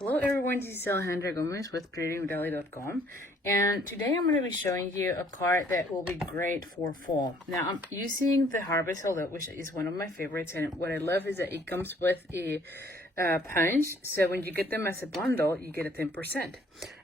Hello everyone, this is Alejandra with creatingwithali.com, and today I'm going to be showing you a card that will be great for fall. Now I'm using the Harvest Hello, which is one of my favorites, and what I love is that it comes with a punch, so when you get them as a bundle you get a 10%.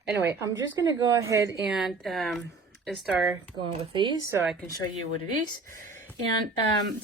Anyway, I'm just going to go ahead and start going with these so I can show you what it is. And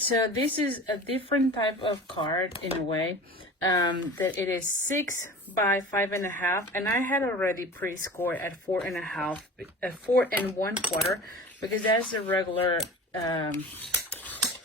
so this is a different type of card in a way, that it is 6 by 5.5, and I had already pre-scored at 4.5, at 4 1/4, because that's the regular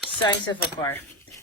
size of a card.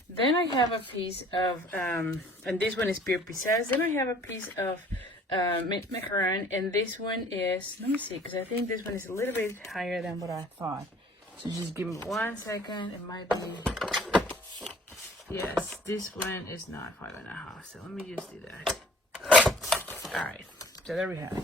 Then I have a piece of, and this one is pure pieces. Then I have a piece of macaron, and this one is, let me see, because I think this one is a little bit higher than what I thought. So just give me 1 second. It might be, yes, this one is not 5.5. So let me just do that. All right, so there we have it.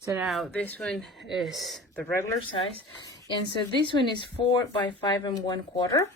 So now this one is the regular size. And so this one is 4 by 5 1/4.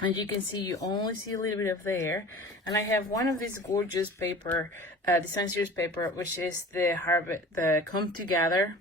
And you can see, you only see a little bit of there. And I have one of these gorgeous paper, design series paper, which is the Come Together.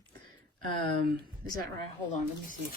Is that right? Hold on, let me see.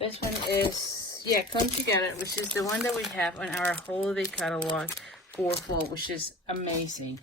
This one is, yeah, Come Together, which is the one that we have on our holiday catalog for fall, which is amazing.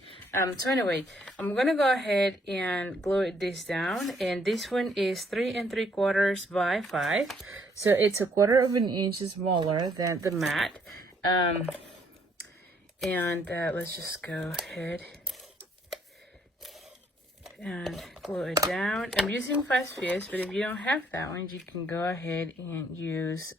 So anyway, I'm gonna go ahead and glue this down, and this one is 3 3/4 by 5, so it's 1/4 of an inch smaller than the matte. Let's just go ahead and glue it down. I'm using Fast Fuse, but if you don't have that one, you can go ahead and use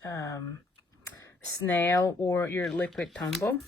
Snail or your liquid tumble.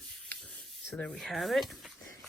So there we have it.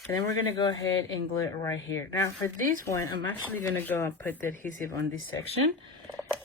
And then we're gonna go ahead and glue it right here. Now for this one, I'm actually gonna go and put the adhesive on this section.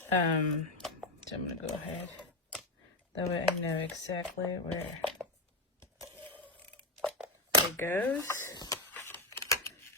So I'm gonna go ahead. That way I know exactly where it goes.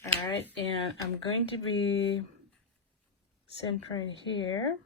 All right, and I'm going to be centering here.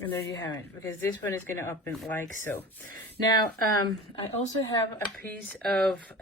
And there you have it, because this one is going to open like so. Now, I also have a piece of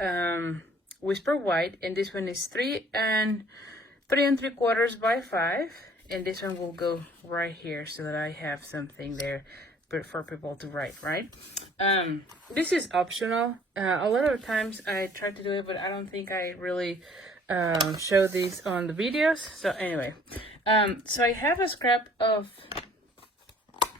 Whisper White, and this one is 3 3/4 by 5. And this one will go right here so that I have something there for people to write, right? This is optional. A lot of times I try to do it, but I don't think I really show these on the videos. So anyway, so I have a scrap of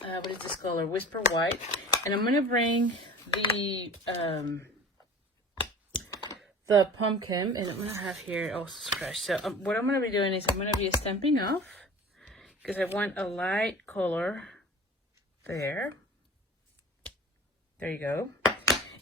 what is this color? Whisper White, and I'm gonna bring the pumpkin, and I'm gonna have here also scratched. So what I'm gonna be doing is I'm gonna be Stampin' Up, because I want a light color there. There you go.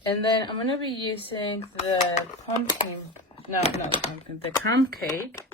And then I'm going to be using the pumpkin, not the pumpkin, the crumb cake.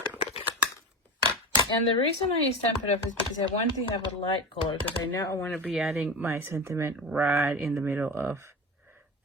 And the reason I Stamp It Up is because I want to have a light color, because I know I want to be adding my sentiment right in the middle of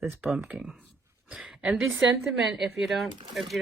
this pumpkin. And this sentiment, if you don't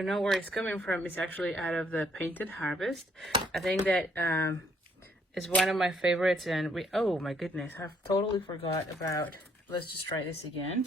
know where it's coming from, it's actually out of the Painted Harvest. I think that it's one of my favorites, and oh my goodness, I've totally forgot about, let's just try this again.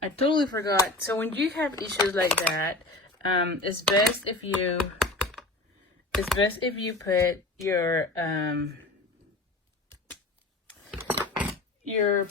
I totally forgot. So when you have issues like that, it's best if you put your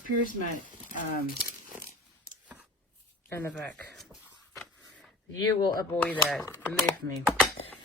Pierce mat in the back. You will avoid that, believe me.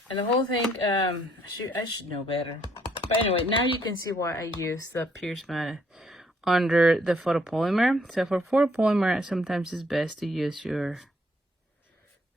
And the whole thing, I should know better. But anyway, now you can see why I use the Pierce mat under the photopolymer. So for photopolymer, sometimes it's best to use your,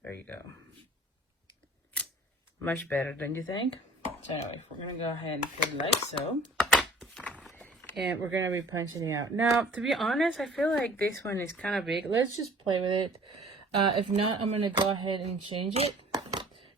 there you go. Much better, don't you think? So anyway, we're gonna go ahead and put it like so. And we're gonna be punching it out. Now, to be honest, I feel like this one is kind of big. Let's just play with it. If not, I'm gonna go ahead and change it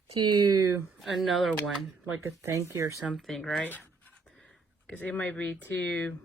to another one, like a thank you or something, right? Because it might be too,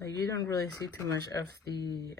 like, you don't really see too much of the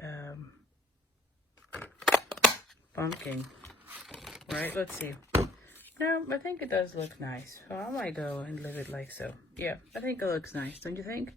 pumpkin, right? Let's see. No, I think it does look nice. So I might go and leave it like so. Yeah, I think it looks nice, don't you think?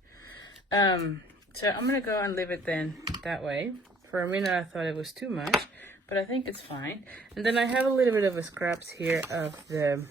So I'm gonna go and leave it then that way. For a minute I thought it was too much, but I think it's fine. And then I have a little bit of a scraps here of the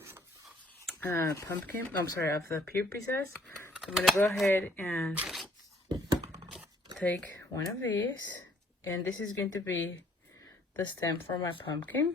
pumpkin, I'm sorry, of the pear pieces. So I'm gonna go ahead and take one of these, and this is going to be the stem for my pumpkin.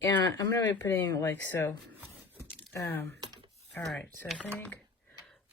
And I'm gonna be putting like so. All right, so I think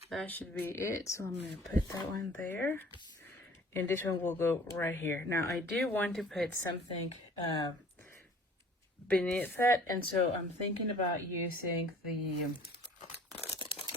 that should be it. So I'm gonna put that one there, and this one will go right here. Now I do want to put something beneath that, and so I'm thinking about using the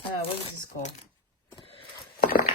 what is this called?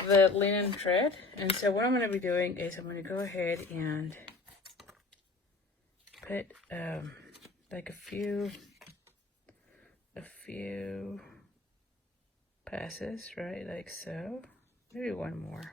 The linen thread. And so what I'm going to be doing is I'm going to go ahead and put like a few passes, right, like so. Maybe one more.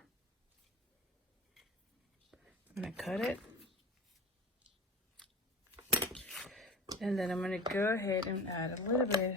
I'm going to cut it, and then I'm going to go ahead and add a little bit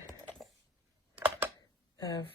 of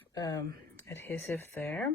adhesive there.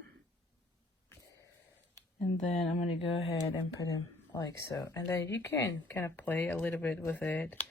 And then I'm going to go ahead and put them like so. And then you can kind of play a little bit with it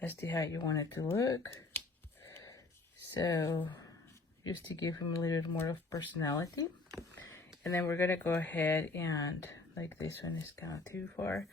as to how you want it to look. So just to give him a little bit more of personality. And then we're going to go ahead and, like this one is kind of too far,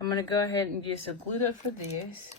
I'm going to go ahead and use a glue dot for this.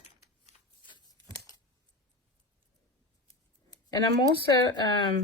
And I'm also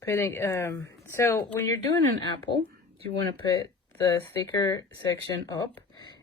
putting, so when you're doing an apple, you want to put the thicker section up.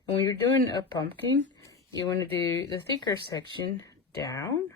And when you're doing a pumpkin, you want to do the thicker section down,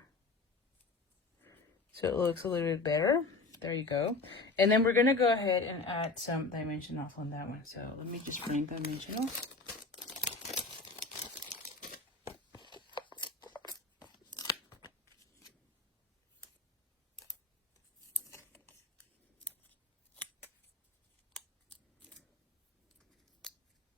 so it looks a little bit better. There you go. And then we're going to go ahead and add some dimensionals on that one. So let me just bring dimensionals.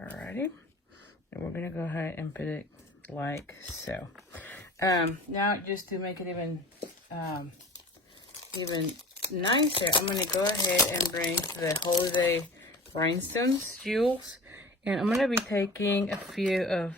Alrighty, and we're gonna go ahead and put it like so. Now, just to make it even nicer, I'm gonna go ahead and bring the holiday rhinestones jewels, and I'm gonna be taking a few of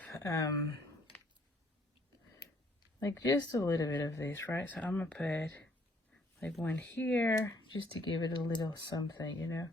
like just a little bit of this, right? So I'm gonna put like one here just to give it a little something, you know.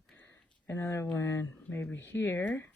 Another one maybe here.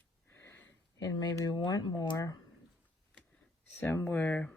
And maybe one more somewhere.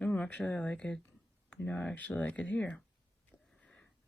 Oh, actually I like it, you know, I actually like it here.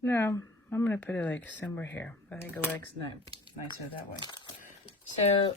No, I'm gonna put it like somewhere here. I think it looks nicer that way. So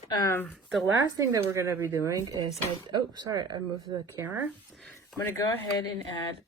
the last thing that we're gonna be doing is, oh sorry, I moved the camera. I'm gonna go ahead and add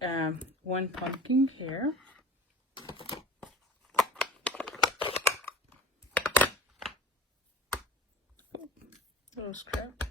one pumpkin here. Little scrap.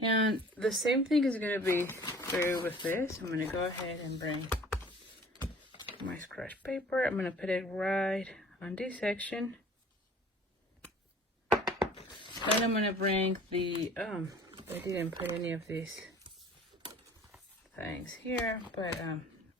And the same thing is going to be through with this. I'm going to go ahead and bring my scratch paper. I'm going to put it right on this section. Then I'm going to bring the, I didn't put any of these things here, but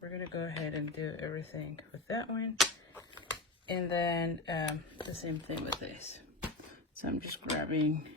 we're going to go ahead and do everything with that one. And then the same thing with this. So I'm just grabbing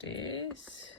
this.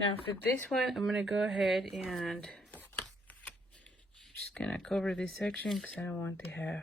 Now for this one, I'm gonna go ahead and just gonna cover this section because I don't want to have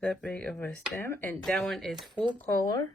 that big of a stem. And that one is full color.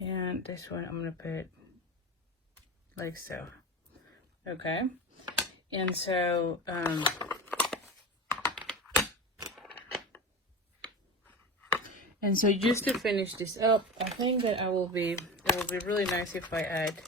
And this one I'm gonna put like so. Okay. And so just to finish this up, I think that it will be really nice if I add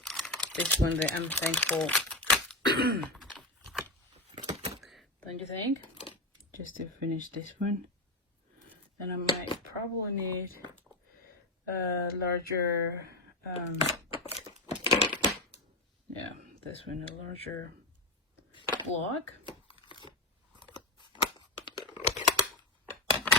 this one, that I'm thankful. Don't you think? Just to finish this one. And I might probably need a larger, yeah, this one, a larger block.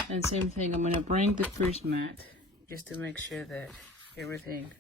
And same thing, I'm going to bring the first mat just to make sure that everything,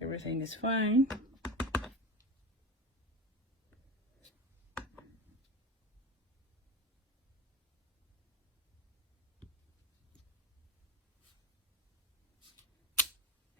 everything is fine.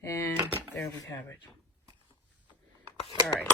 And there we have it. All right.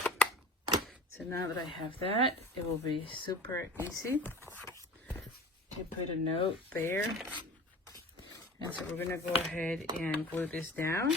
So now that I have that, it will be super easy to put a note there. And so we're going to go ahead and glue this down.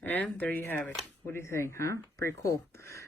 And there you have it. What do you think, huh? Pretty cool.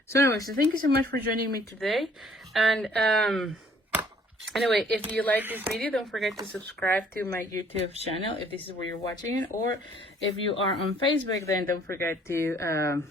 So anyway, so thank you so much for joining me today. And anyway, if you like this video, don't forget to subscribe to my YouTube channel if this is where you're watching it. Or if you are on Facebook, then don't forget to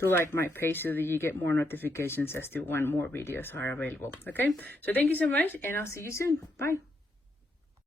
like my page so that you get more notifications as to when more videos are available. Okay? So thank you so much, and I'll see you soon. Bye.